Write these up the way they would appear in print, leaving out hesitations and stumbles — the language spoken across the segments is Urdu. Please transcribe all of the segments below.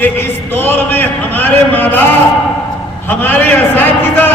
کہ اس دور میں ہمارے ماں باپ، ہمارے اساتذہ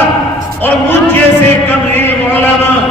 اور مجھ جیسے کم علم علماء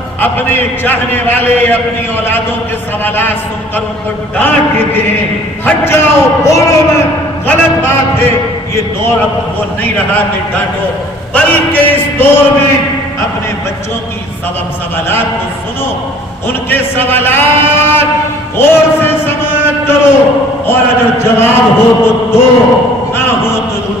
اپنے چاہنے والے اپنی اولادوں کے سوالات سن کر ان کو ڈانٹ دیتے ہیں، ہٹ جاؤ، بولو مت، غلط بات ہے۔ یہ دور اب وہ نہیں رہا کہ ڈانٹو، بلکہ اس دور میں اپنے بچوں کی سوالات کو سنو، ان کے سوالات غور سے سماعت کرو، اور اگر جواب ہو تو دو، نہ ہو تو ان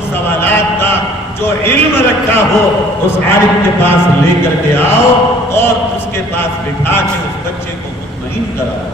سوالات کا جو علم رکھا ہو اس عالم کے پاس لے کر کے آؤ اور اس کے پاس بٹھا کے اس بچے کو مطمئن کراؤ۔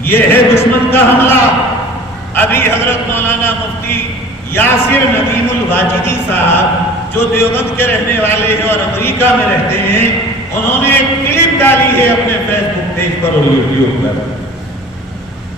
یہ ہے دشمن کا حملہ۔ ابھی حضرت مولانا مفتی یاسر ندیم الواجدی صاحب جو دیوبند کے رہنے والے ہیں اور امریکہ میں رہتے ہیں، انہوں نے ایک کلپ ڈالی ہے اپنے فیس بک پیج پر اور یوٹیوب پر۔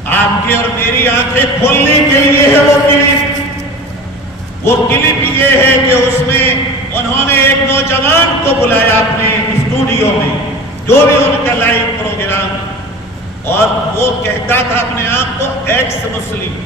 آپ کے اور میری آنکھیں کھولنے کے لیے ہے وہ کلپ۔ وہ کلپ یہ ہے کہ اس میں انہوں نے ایک نوجوان کو بلایا اپنے اسٹوڈیو میں، جو بھی ان کا لائیو پروگرام، اور وہ کہتا تھا اپنے آپ کو ایکس مسلم۔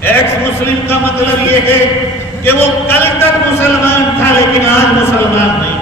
ایکس مسلم کا مطلب یہ ہے کہ وہ کل تک مسلمان تھا لیکن آج مسلمان نہیں۔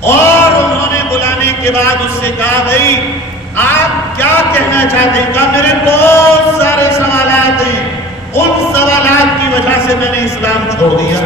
اور انہوں نے بلانے کے بعد اس سے کہا، بھائی آپ کیا کہنا چاہتے ہیں؟ کہا میرے بہت سارے سوالات ہیں، ان سوالات کی وجہ سے میں نے اسلام چھوڑ دیا۔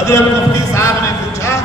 حضرت مفتی صاحب نے پوچھا،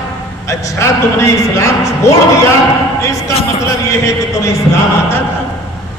اچھا تم نے اسلام چھوڑ دیا تو اس کا مطلب یہ ہے کہ تمہیں اسلام آتا تھا؟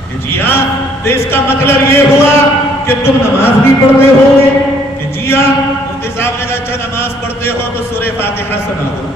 کہ جی ہاں۔ تو اس کا مطلب یہ ہوا کہ تم نماز بھی پڑھتے ہو گے؟ کہ جی ہاں۔ مفتی صاحب نے کہا اچھا نماز پڑھتے ہو تو سورہ فاتحہ سنا دو۔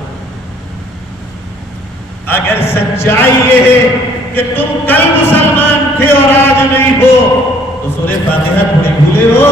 اگر سچائی یہ ہے کہ تم کل مسلمان تھے اور آج نہیں ہو تو سورہ فاتحہ تھوڑی بھولے ہو،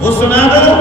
وہ سنا دو۔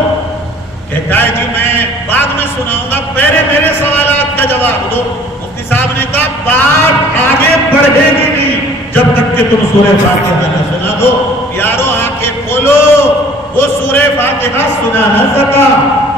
کہتا ہے جی میں بعد میں سناؤں گا، پہلے میرے سوالات کا جواب دو۔ مفتی صاحب نے کہا بات آگے بڑھے گی نہیں جب تک کہ تم سورہ فاتحہ نہ سنا دو۔ یارو آنکھیں کھولو، وہ سورہ فاتحہ سنا نہ سکا،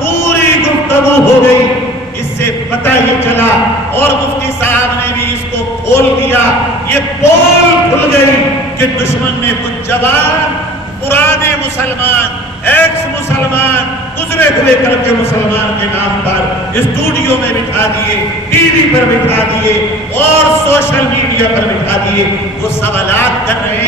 پوری گفتگو ہو گئی۔ اس سے پتہ یہ چلا، اور مفتی صاحب نے بھی اس کو کھول دیا، یہ پول کھل گئی کہ دشمن نے کچھ جوان پرانے مسلمان، ایکس مسلمان، گزرے ہوئے کل کے مسلمان کے نام پر اسٹوڈیو میں بٹھا دیے، ٹی وی پر بٹھا دیے اور سوشل میڈیا پر بٹھا دیے۔ وہ سوالات کر رہے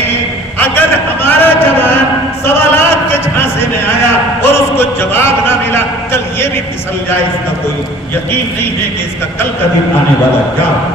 ہیں۔ اگر ہمارا جوان سوالات کے جھانسے میں آیا اور اس کو جواب نہ ملا، کل یہ بھی پھسل جائے، اس کا کوئی یقین نہیں ہے کہ اس کا کل کا دن آنے والا کیا۔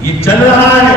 یہ چل رہا ہے۔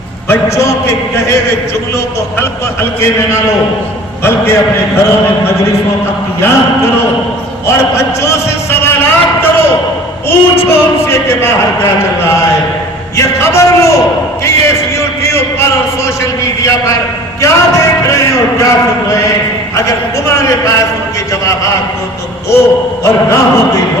بچوں کے کہے ہوئے جملوں کو ہلکے میں نہ لو، بلکہ اپنے گھروں میں مجلسوں کا قیام کرو اور بچوں سے سوالات کرو، پوچھو ان سے کہ باہر کیا چل رہا ہے۔ یہ خبر لو کہ یہ یوٹیوب پر اور سوشل میڈیا پر کیا دیکھ رہے ہیں اور کیا سن رہے ہیں۔ اگر تمہارے پاس ان کے جوابات ہو تو دو، اور نہ ہو تو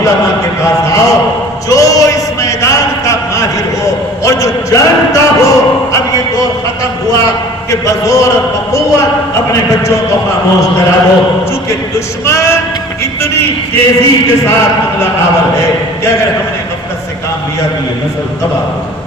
علماء کے پاس آؤ جو اس میدان کا ماہر ہو اور جو جانتا ہو۔ اب یہ دور ختم ہوا کہ بزور اور بقوت اپنے بچوں کو خاموش کرا دو، چونکہ دشمن اتنی تیزی کے ساتھ حملہ آور ہے کہ اگر ہم نے غفلت سے کام لیا تو یہ نسل تباہ ہو جائے۔